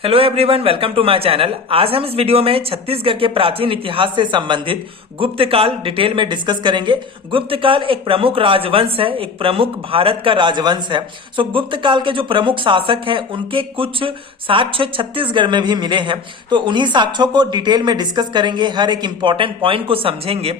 Hello everyone, welcome to my channel. आज हम इस वीडियो में छत्तीसगढ़ के प्राचीन इतिहास से संबंधित गुप्त काल डिटेल में डिस्कस करेंगे। गुप्त काल एक प्रमुख राजवंश है, एक प्रमुख भारत का राजवंश है। गुप्त काल के जो प्रमुख शासक हैं उनके कुछ साक्ष्य छत्तीसगढ़ में भी मिले हैं, तो उन्हीं साक्ष्यों को डिटेल में डिस्कस करेंगे, हर एक इंपॉर्टेंट पॉइंट को समझेंगे।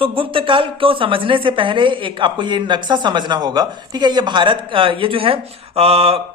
गुप्त काल को समझने से पहले एक आपको ये नक्शा समझना होगा। ठीक है, ये भारत ये जो है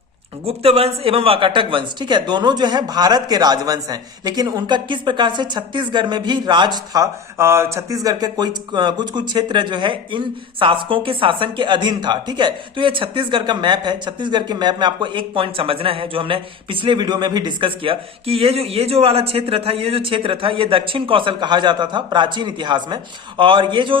गुप्त वंश एवं वाकाटक वंश, ठीक है, दोनों जो है भारत के राजवंश हैं, लेकिन उनका किस प्रकार से छत्तीसगढ़ में भी राज था। छत्तीसगढ़ के कुछ कुछ क्षेत्र जो है इन शासकों के शासन के अधीन था। ठीक है, तो ये छत्तीसगढ़ का मैप है। छत्तीसगढ़ के मैप में आपको एक पॉइंट समझना है जो हमने पिछले वीडियो में भी डिस्कस किया कि ये जो वाला क्षेत्र था, ये जो क्षेत्र था, ये दक्षिण कौशल कहा जाता था प्राचीन इतिहास में, और ये जो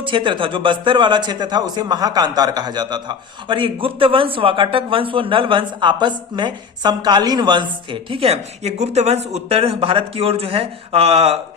क्षेत्र था, जो बस्तर वाला क्षेत्र था, उसे महाकांतार कहा जाता था। और ये गुप्त वंश, वाकाटक वंश और नल वंश आपस में समकालीन वंश थे। ठीक है, ये गुप्त वंश उत्तर भारत की ओर जो है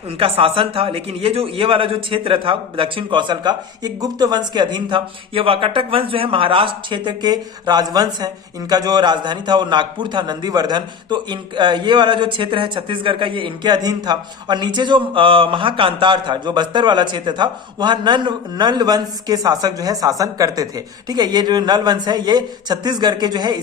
उनका शासन था, लेकिन ये वाला जो क्षेत्र था दक्षिण कौशल का, ये गुप्त वंश के अधीन था। ये वाकाटक वंश जो है महाराष्ट्र क्षेत्र के राजवंश है। इनका जो राजधानी था वो नागपुर था, नंदीवर्धन। तो ये वाला जो क्षेत्र है छत्तीसगढ़ का, ये इनके अधीन था। और नीचे जो महाकांतार था, जो बस्तर वाला क्षेत्र था, वहां नल वंश के शासक जो है शासन करते थे। ठीक है, ये जो नल वंश है ये छत्तीसगढ़ के जो है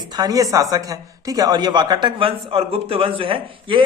स्थानीय शासक हैं। ठीक है, और ये वाकाटक वंश और गुप्त वंश जो है ये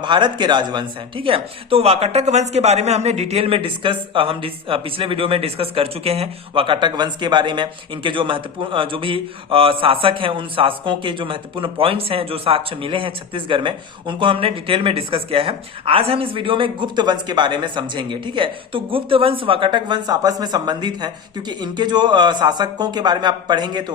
भारत के राजवंश हैं। ठीक है, तो वाकाटक वंश के बारे में हमने डिटेल में पिछले वीडियो में डिस्कस कर चुके हैं। वाकाटक वंश के बारे में, इनके जो महत्वपूर्ण जो भी शासक हैं, उन शासकों के जो महत्वपूर्ण पॉइंट्स हैं, जो साक्ष्य मिले हैं छत्तीसगढ़ में, उनको हमने डिटेल में डिस्कस किया है। आज हम इस वीडियो में गुप्त वंश के बारे में समझेंगे। ठीक है, तो गुप्त वंश वाकाटक वंश आपस में संबंधित है, क्योंकि इनके जो शासकों के बारे में आप पढ़ेंगे तो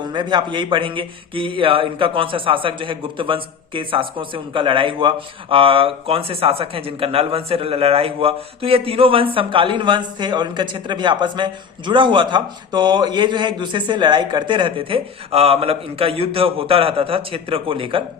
उनमें भी आप यही पढ़ेंगे कि इनका कौन सा शासक जो है गुप्त वंश के शासकों से उनका लड़ाई हुआ, कौन से शासक हैं जिनका नल वंश से लड़ाई हुआ। तो ये तीनों वंश समकालीन वंश थे और इनका क्षेत्र भी आपस में जुड़ा हुआ था। तो ये जो है एक दूसरे से लड़ाई करते रहते थे, मतलब इनका युद्ध होता रहता था क्षेत्र को लेकर।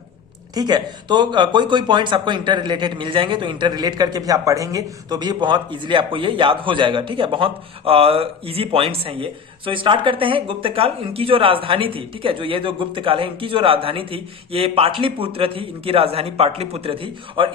ठीक है, तो कोई पॉइंट्स आपको इंटर रिलेटेड मिल जाएंगे, तो इंटर रिलेट करके भी आप पढ़ेंगे तो भी बहुत इजीली आपको ये याद हो जाएगा। ठीक है, बहुत इजी पॉइंट्स हैं ये। स्टार्ट करते हैं। गुप्त काल, इनकी जो राजधानी थी, ठीक है, ये जो गुप्त काल है, इनकी जो राजधानी थी ये पाटलिपुत्र थी। इनकी राजधानी पाटलिपुत्र थी। और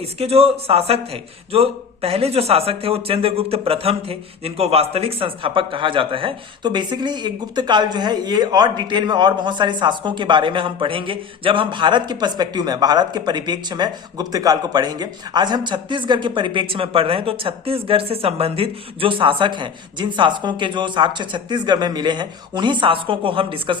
इसके जो शासक थे, जो पहले जो शासक थे वो चंद्रगुप्त प्रथम थे, जिनको वास्तविक संस्थापक कहा जाता है। तो बेसिकली एक गुप्त काल जो है ये और डिटेल में और बहुत सारे शासकों के बारे में हम पढ़ेंगे जब हम भारत के पर्सपेक्टिव में, भारत के परिप्रेक्ष्य में गुप्त काल को पढ़ेंगे। आज हम छत्तीसगढ़ के परिप्रेक्ष्य में पढ़ रहे हैं, तो छत्तीसगढ़ से संबंधित जो शासक हैं, जिन शासकों के जो साक्ष्य छत्तीसगढ़ में मिले हैं, उन्हीं शासकों को हम डिस्कस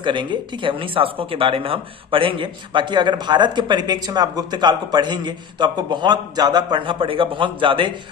करेंगे। ठीक है, उन्हीं शासकों के बारे में हम पढ़ेंगे। बाकी अगर भारत के परिप्रेक्ष्य में आप गुप्त काल को पढ़ेंगे तो आपको बहुत ज्यादा पढ़ना पड़ेगा,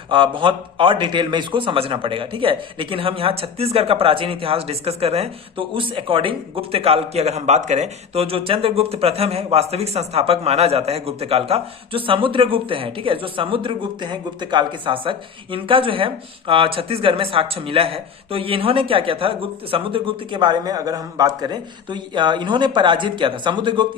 बहुत और डिटेल में इसको समझना पड़ेगा। ठीक है, लेकिन हम यहाँ छत्तीसगढ़ का प्राचीन इतिहास डिस्कस कर रहे हैं, तो उस अकॉर्डिंग गुप्त काल की अगर हम बात करें तो जो चंद्रगुप्त प्रथम है, वास्तविक संस्थापक माना जाता है गुप्त काल का। जो समुद्रगुप्त है, ठीक है, जो समुद्रगुप्त है गुप्त काल के शासक, इनका जो है छत्तीसगढ़ में साक्ष्य मिला है। तो इन्होंने क्या किया था, समुद्रगुप्त के बारे में अगर हम बात करें तो इन्होंने पराजित किया था समुद्रगुप्त।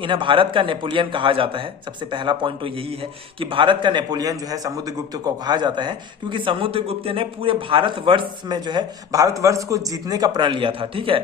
इन्हें भारत का नेपोलियन कहा जाता है। सबसे पहला पॉइंट तो यही है कि भारत का नेपोलियन जो है समुद्रगुप्त को कहा जाता है, क्योंकि समुद्रगुप्त ने पूरे भारतवर्ष में जो है भारतवर्ष को जीतने का प्रण लिया था। ठीक है,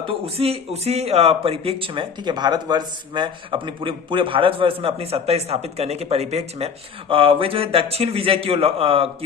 तो उसी परिप्रेक्ष्य में, ठीक है, भारतवर्ष में पूरे भारतवर्ष में अपनी सत्ता स्थापित करने के परिप्रेक्ष्य में वे जो है दक्षिण विजय की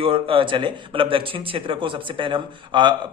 ओर चले। मतलब दक्षिण क्षेत्र को सबसे पहले हम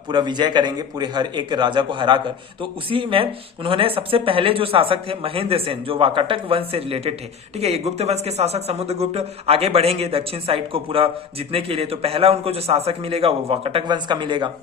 पूरा विजय करेंगे, पूरे हर एक राजा को हराकर। तो उसी में उन्होंने सबसे पहले जो शासक थे महेंद्र सेन, जो वाकाटक वंश से रिलेटेड थे। ठीक है, ये गुप्त वंश के शासक समुद्रगुप्त आगे बढ़ेंगे दक्षिण साइड को पूरा जीतने के लिए, तो पहला उनको जो शासक मिलेगा वो वाकाटक वंश का मिलेगा।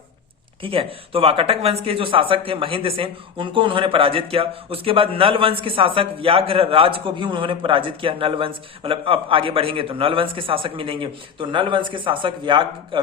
ठीक है, तो वाकाटक वंश के जो शासक थे महेंद्र सेन, उनको उन्होंने पराजित किया। उसके बाद नल वंश के शासक व्याघ्र राज को भी उन्होंने पराजित किया। नल वंश, मतलब अब आगे बढ़ेंगे तो नल वंश के शासक मिलेंगे, तो नल वंश के शासक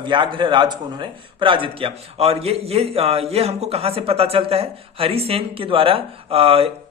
व्याघ्र राज को उन्होंने पराजित किया। और ये हमको कहां से पता चलता है, हरिसेन के द्वारा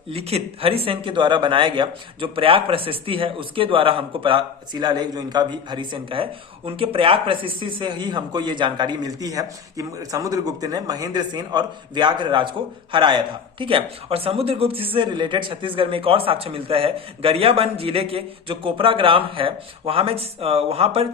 लिखित, हरिसेन के द्वारा बनाया गया जो प्रयाग प्रशस्ति है, उसके द्वारा हमको शिलालेख जो इनका भी हरिसेन का है, उनके प्रयाग प्रशस्ति से ही हमको ये जानकारी मिलती है कि समुद्रगुप्त ने महेंद्र सेन और व्याघ्र राज को हराया था। ठीक है, और समुद्रगुप्त से रिलेटेड छत्तीसगढ़ में एक और साक्ष्य मिलता है। गरियाबंद जिले के जो कोपरा ग्राम है, वहां पर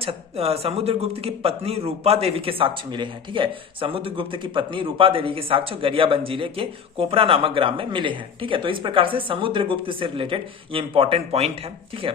समुद्रगुप्त की पत्नी रूपा देवी के साक्ष्य मिले हैं। ठीक है, समुद्रगुप्त की पत्नी रूपा देवी के साक्ष्य गरियाबंद जिले के कोपरा नामक ग्राम में मिले हैं। ठीक है, तो इस प्रकार से समुद्रगुप्त से रिलेटेड ये इंपॉर्टेंट पॉइंट है। ठीक है,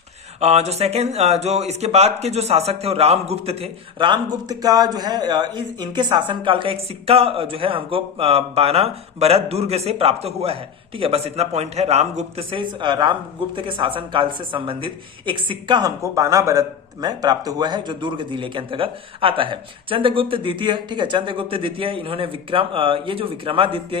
जो सेकंड जो इसके बाद के जो शासक थे वो रामगुप्त थे। रामगुप्त का जो है इनके शासनकाल का एक सिक्का जो है हमको बानाबरत दुर्ग से प्राप्त हुआ है। ठीक है, बस इतना पॉइंट है। रामगुप्त के शासनकाल से संबंधित एक सिक्का हमको बानाबरत में प्राप्त हुआ है, जो दुर्ग जिले के अंतर्गत आता है। चंद्रगुप्त द्वितीय, ठीक है, चंद्रगुप्त द्वितीय इन्होंने ये जो विक्रमादित्य,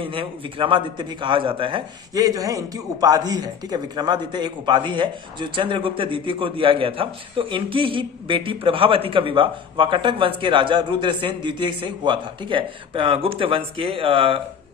इन्हें विक्रमादित्य भी कहा जाता है, ये जो है इनकी उपाधि है। ठीक है, विक्रमादित्य एक उपाधि है जो चंद्रगुप्त द्वितीय को दिया गया था। तो इनकी ही बेटी प्रभावती का विवाह वाकाटक वंश के राजा रुद्रसेन द्वितीय से हुआ था। ठीक है, गुप्त वंश के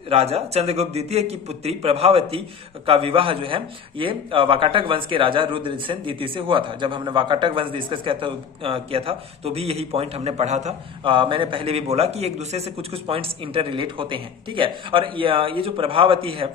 राजा चंद्रगुप्त द्वितीय की पुत्री प्रभावती का विवाह जो है ये वाकाटक वंश के राजा रुद्रसेन द्वितीय से हुआ था। जब हमने वाकाटक वंश डिस्कस किया था तो भी यही पॉइंट हमने पढ़ा था। मैंने पहले भी बोला कि एक दूसरे से कुछ कुछ पॉइंट्स इंटर रिलेट होते हैं। ठीक है, और ये जो प्रभावती है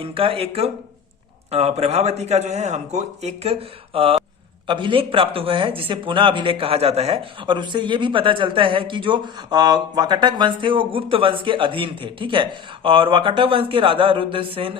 इनका एक प्रभावती का जो है हमको एक अभिलेख प्राप्त हुआ है जिसे पुनः अभिलेख कहा जाता है। और उससे ये भी पता चलता है कि जो वाकाटक वंश थे वो गुप्त वंश के अधीन थे। ठीक है, और वाकाटक वंश के राजा रुद्रसेन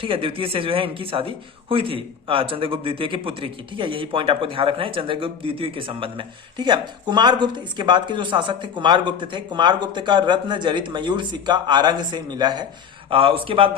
ठीक है द्वितीय से जो है इनकी शादी हुई थी चंद्रगुप्त द्वितीय की पुत्री की। ठीक है, यही पॉइंट आपको ध्यान रखना है चंद्रगुप्त द्वितीय के संबंध में। ठीक है, कुमारगुप्त इसके बाद के जो शासक थे कुमारगुप्त थे। कुमारगुप्त का रत्न जड़ित मयूर सिक्का आरंग से मिला है। उसके बाद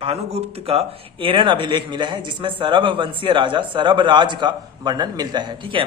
भानुगुप्त का एरन अभिलेख मिला है जिसमें सरभ वंशीय राजा सरभराज का वर्णन मिलता है। ठीक है,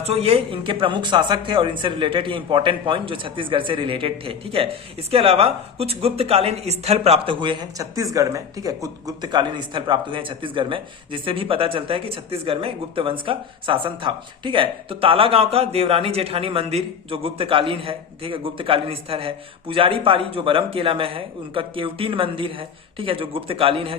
तो ये इनके प्रमुख शासक थे और इनसे रिलेटेड ये इंपॉर्टेंट पॉइंट जो छत्तीसगढ़ से रिलेटेड थे। ठीक है, इसके अलावा कुछ गुप्तकालीन स्थल प्राप्त हुए हैं छत्तीसगढ़ में। ठीक है, कुछ गुप्तकालीन स्थल प्राप्त हुए हैं छत्तीसगढ़ में जिससे भी पता चलता है कि छत्तीसगढ़ में गुप्त वंश का शासन था। ठीक है, तो ताला गांव का देवरानी जेठानी मंदिर जो गुप्तकालीन है। ठीक है, गुप्तकालीन स्थल है। पुजारी पाली जो बरमकेला में है उनका केवटीन मंदिर है। ठीक है, जो गुप्तकालीन है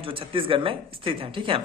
जो छत्तीसगढ़ में स्थित है। ठीक है,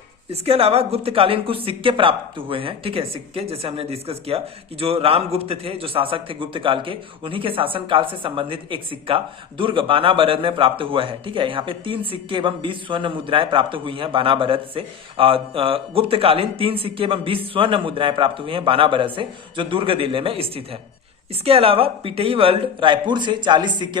इसके अलावा गुप्तकालीन कुछ सिक्के प्राप्त हुए हैं। ठीक है, सिक्के जैसे हमने डिस्कस किया कि जो रामगुप्त थे जो शासक थे गुप्त काल के, उन्हीं के शासन काल से संबंधित एक सिक्का दुर्ग बानाबरत में प्राप्त हुआ है। ठीक है, यहाँ पे 3 सिक्के एवं 20 स्वर्ण मुद्राएं प्राप्त हुई हैं बानाबरत से। गुप्तकालीन 3 सिक्के एवं 20 स्वर्ण मुद्राएं प्राप्त हुई हैं बानाबरत से जो दुर्ग जिले में स्थित है। इसके अलावा पिटईवर्ल्ड रायपुर से 40 सिक्के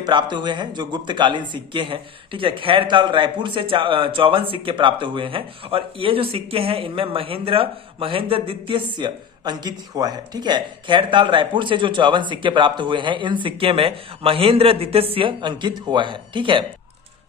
प्राप्त हुए हैं जो गुप्तकालीन सिक्के हैं। ठीक है, खैरताल रायपुर से 54 सिक्के प्राप्त हुए हैं और ये जो सिक्के हैं इनमें महेंद्र द्वितीय अंकित हुआ है। ठीक है, खैरताल रायपुर से जो 54 सिक्के प्राप्त हुए हैं इन सिक्के में महेंद्र द्वितीय अंकित हुआ है। ठीक है,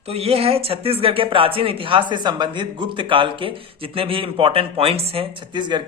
तो ये है छत्तीसगढ़ के प्राचीन इतिहास से संबंधित गुप्त काल के जितने भी इंपॉर्टेंट पॉइंट्स हैं छत्तीसगढ़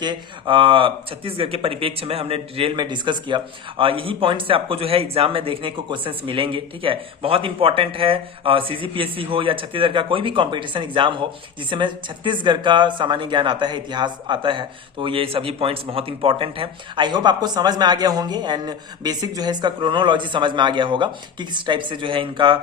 के परिप्रेक्ष्य में हमने डिटेल में डिस्कस किया। यही पॉइंट से आपको जो है एग्जाम में देखने को क्वेश्चंस मिलेंगे। ठीक है, बहुत इंपॉर्टेंट है। सीजीपीएससी हो या छत्तीसगढ़ का कोई भी कॉम्पिटिशन एग्जाम हो जिसमें छत्तीसगढ़ का सामान्य ज्ञान आता है, इतिहास आता है, तो ये सभी पॉइंट्स बहुत इंपॉर्टेंट है। आई होप आपको समझ में आ गया होंगे एंड बेसिक जो है इसका क्रोनोलॉजी समझ में आ गया होगा कि किस टाइप से जो है इनका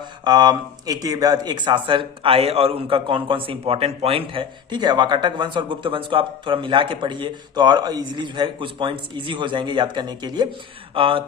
एक के बाद एक शासक आए और उनका कौन कौन से इंपॉर्टेंट पॉइंट है। ठीक है, वाकाटक वंश और गुप्त वंश को आप थोड़ा मिला के पढ़िए तो और इजीली जो है कुछ पॉइंट्स इजी हो जाएंगे याद करने के लिए।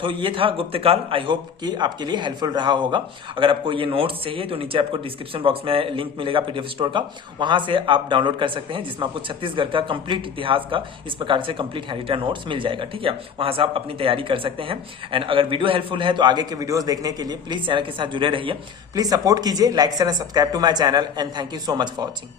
तो ये था गुप्त काल। आई होप कि आपके लिए हेल्पफुल रहा होगा। अगर आपको ये नोट्स चाहिए तो नीचे आपको डिस्क्रिप्शन बॉक्स में लिंक मिलेगा पीडीएफ स्टोर का, वहां से आप डाउनलोड कर सकते हैं जिसमें आपको छत्तीसगढ़ का कंप्लीट इतिहास का इस प्रकार से कंप्लीट हैंडरिटन नोट्स मिल जाएगा। ठीक है, वहां से आप अपनी तैयारी कर सकते हैं। एंड अगर वीडियो हेल्पफुल है तो आगे के वीडियोस देखने के लिए प्लीज चैनल के साथ जुड़े रहिए। प्लीज सपोर्ट कीजिए, like share and subscribe to my channel and thank you so much for watching.